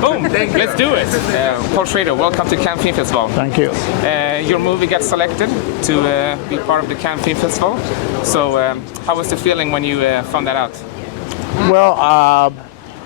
Boom! Let's do it. Paul Schrader, welcome to Cannes Film Festival. Thank you. Your movie got selected to be part of the Cannes Film Festival. So, how was the feeling when you found that out? Well,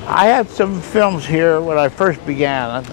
I had some films here when I first began.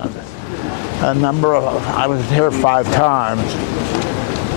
I was here 5 times.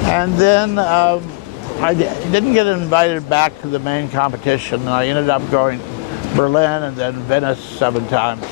And then I didn't get invited back to the main competition. I ended up going Berlin and then Venice 7 times.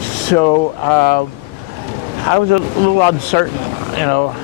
So I was a little uncertain, you know.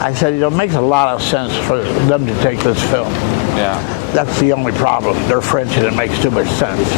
I said, you know, it makes a lot of sense for them to take this film. Yeah. That's the only problem. They're French and it makes too much sense.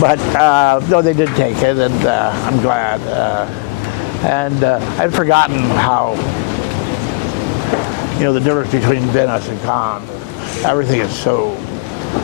But no, they did take it, and I'm glad. I'd forgotten how, you know, the difference between Venice and Cannes. Everything is so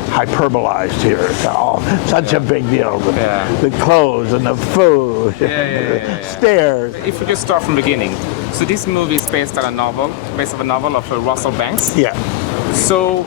hyperbolized here. It's all such a big deal. The clothes and the food, the stairs. If we just start from the beginning. So this movie is based on a novel of Russell Banks. Yeah. So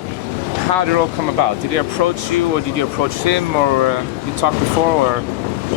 how did it all come about? Did he approach you, or did you approach him, or you talked before, or?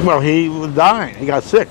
Well, he was dying. He got sick.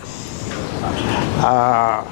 I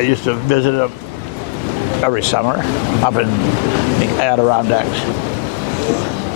used to visit him every summer up in the Adirondacks.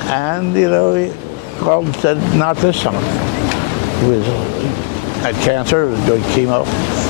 And, you know, he called and said, not this summer. He had cancer, he was doing chemo.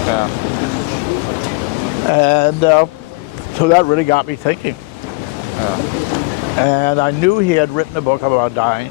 Yeah. And so that really got me thinking. And I knew he had written a book about dying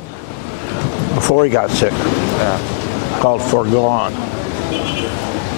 before he got sick, called Forgone,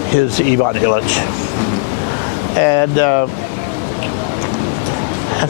his Ivan Illich. And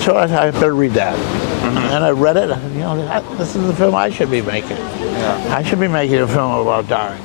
so I better read that. And I read it, and, you know, this is the film I should be making. I should be making a film about dying.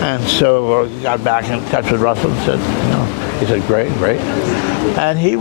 And so I got back in touch with Russell and said, you know, he said, great. And he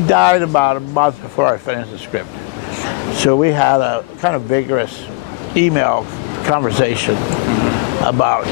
died about a month before I finished the script. So we had a kind of vigorous email conversation about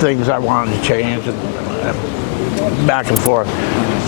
things I wanted to change and back and forth.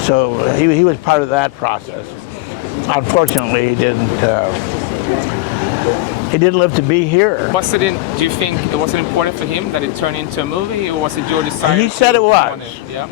So he was part of that process. Unfortunately, he didn't live to be here. Do you think it was important for him that it turned into a movie, or was it your desire? He said it was. Yeah.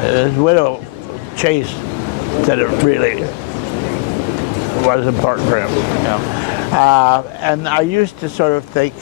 His widow, Chase, said it really was important for him. Yeah. And I used to sort of think,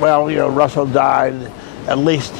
well, you know, Russell died. At least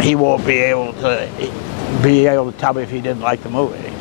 he won't be able to tell me if he didn't like the movie.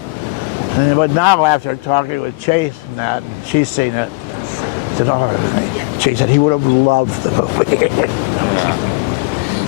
But now, after talking with Chase and she's seen it, she said he would have loved the movie. Yeah.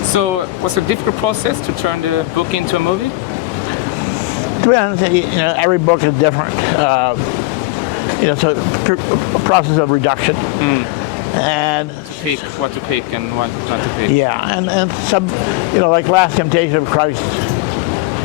So, was it a difficult process to turn the book into a movie? To be honest, you know, every book is different. You know, so a process of reduction. And pick what to pick and what not to pick. Yeah, and some, you know, like Last Temptation of Christ,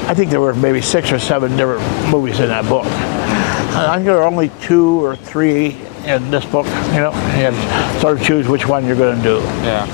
I think there were maybe 6 or 7 different movies in that book. I think there are only 2 or 3 in this book, you know, and sort of choose which one you're going to do. Yeah.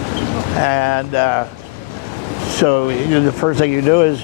And so you know, the first thing you do is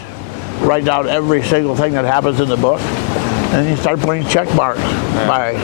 write down every single thing that happens in the book, and then you start putting check marks by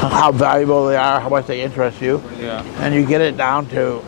how valuable they are, how much they interest you. Yeah. And you get it down to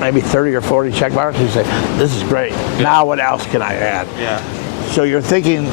maybe 30 or 40 check marks, and you say, this is great. Yeah. Now what else can I add? Yeah. So you're thinking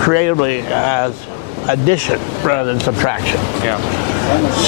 creatively as addition rather than subtraction. Yeah.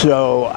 So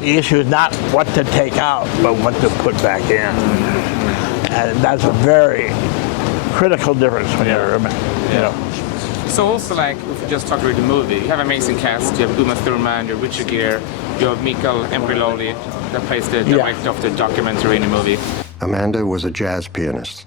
the issue is not what to take out, but what to put back in. And that's a very critical difference when you're, you know. So also, like, if we just talk about the movie, you have an amazing cast. You have Uma Thurman, you have Richard Gere, you have Mikael Embriloli that plays the director of the documentary in the movie. Amanda was a jazz pianist.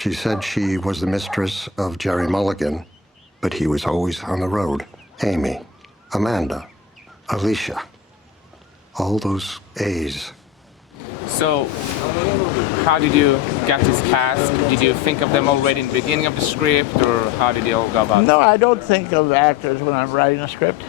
She said she was the mistress of Jerry Mulligan, but he was always on the road. Amy, Amanda, Alicia, all those A's. So, how did you get this cast? Did you think of them already in the beginning of the script, or how did it all go about? No, I don't think of actors when I'm writing a script.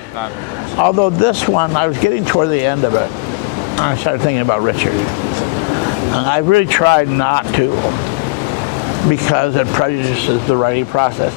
Although this one, I was getting toward the end of it, and I started thinking about Richard. And I really tried not to because it prejudices the writing process.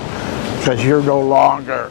Because you're no longer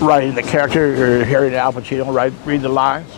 writing the character, you're hearing Al Pacino read the lines.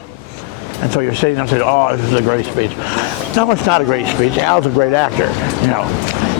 And so you're sitting there and saying, oh, this is a great speech. No, it's not a great speech. Al's a great actor, you know.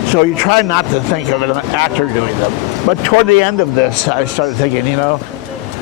So you try not to think of an actor doing them. But toward the end of this, I started thinking, you know,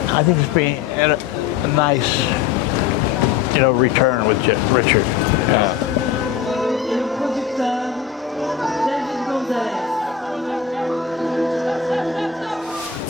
I think it's been a nice, you know, return with Richard. Yeah.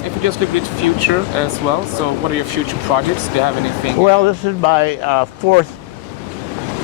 If you just look at the future as well, so what are your future projects? Do you have anything? Well, this is my fourth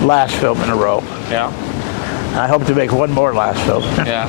last film in a row. Yeah. I hope to make one more last film. Yeah.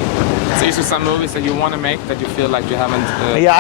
So is there some movies that you want to make that you feel like you haven't? Yeah,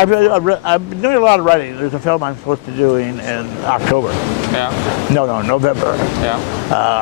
I've been doing a lot of writing. There's a film I'm supposed to be doing in October. Yeah. No, November. Yeah.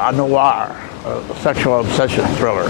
A noir, a sexual obsession thriller.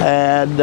And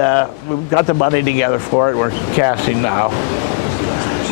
we've got the money together for it. We're casting now.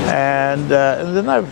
And then I've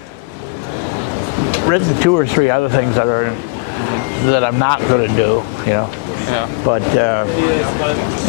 written 2 or 3 other things that I'm not going to do, you know. Yeah. But,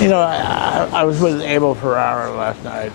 you know, I was with Abel Ferrara last night.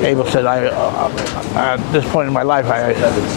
Abel said, at this point in my life, I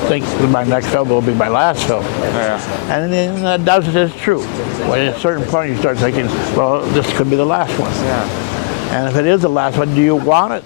think my next film will be my last film. Yeah. And then it's true. When at a certain point you start thinking, well, this could be the last one. Yeah. And if it is the last one, do you want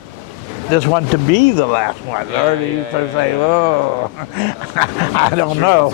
this one to be the last one? Or do you say, oh, I don't know.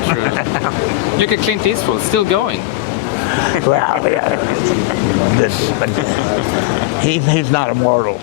Look at Clint Eastwood, still going. Well, yeah. He's not immortal.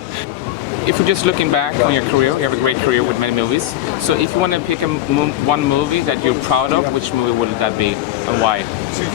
If you're just looking back on your career, you have a great career with many movies. So if you want to pick one movie that you're proud of, which movie would that be and why?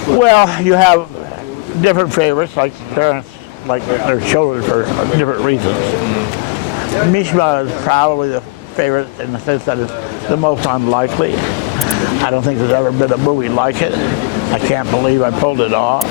Well, you have different favorites, like parents like their children for different reasons. Mishma is probably the favorite in the sense that it's the most unlikely. I don't think there's ever been a movie like it. I can't believe I pulled it off.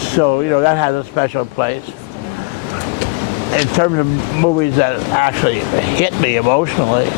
So, you know, that has a special place. In terms of movies that actually hit me emotionally,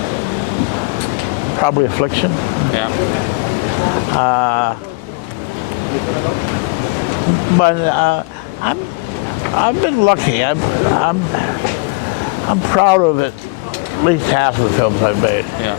probably Affliction. Yeah. But I've been lucky. I'm proud of it. At least half of the films I've made. Yeah.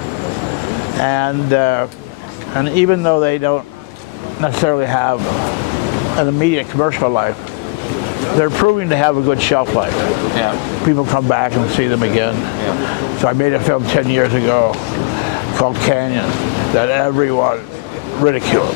And even though they don't necessarily have an immediate commercial life, they're proving to have a good shelf life. Yeah. People come back and see them again. Yeah. So I made a film 10 years ago called Canyon that everyone ridiculed.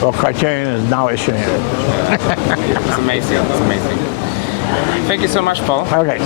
Well, Criterion is now issuing it. It's amazing. It's amazing. Thank you so much, Paul. Okay.